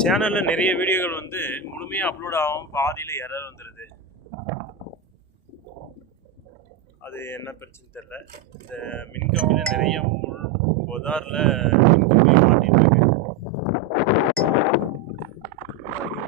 சேனலில் நிறைய வீடியோக்கள் வந்து முழுமையாக அப்லோட் ஆகும், பாதியில் எரர் வந்துடுது. அது என்ன பிரச்சனை தெரில. இந்த மின்கம்பியில் நிறைய பொதாரில் மின்கம்பி மாட்டிகிட்டு இருக்கு.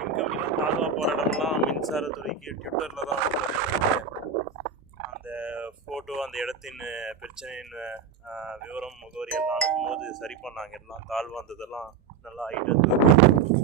மின்கம்பிலாம் தாழ்வாக போகிற இடம்லாம் மின்சாரத்துறைக்கு ட்விட்டரில் தான் அந்த ஃபோட்டோ, அந்த இடத்தின் பிரச்சனையின் விவரம், முகவரி எல்லாம் அனுப்பும்போது சரி பண்ணாங்க. எல்லாம் தாழ்வாக வந்ததெல்லாம் நல்லா ஹைட்டாக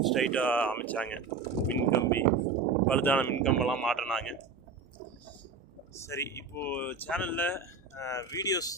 ஸ்ட்ரைட்டாக அமைச்சாங்க. மின்கம்பி பழுதான மின்கம்பெல்லாம் மாட்டினாங்க. சரி, இப்போது சேனலில் வீடியோஸ்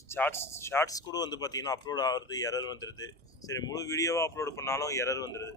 ஷார்ட்ஸ் கூட வந்து பார்த்திங்கன்னா அப்லோட் ஆகிறது எரர் வந்துடுது. சரி, முழு வீடியோவாக அப்லோடு பண்ணாலும் எரர் வந்துடுது.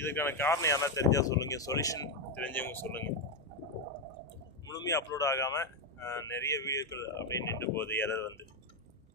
இதுக்கான காரணம் யாரா தெரிஞ்சால் சொல்லுங்கள், சொல்யூஷன் தெரிஞ்சவங்க சொல்லுங்கள். முழுமையாக அப்லோட் ஆகாமல் நிறைய வீடியோக்கள் அப்படியே நின்று போகுது எரர் வந்து.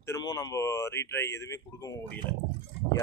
திரும்பவும் நம்ம ரீட்ரை எதுவுமே கொடுக்கவும் முடியல,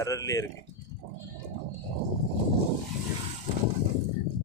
எரர்லேயே இருக்குது.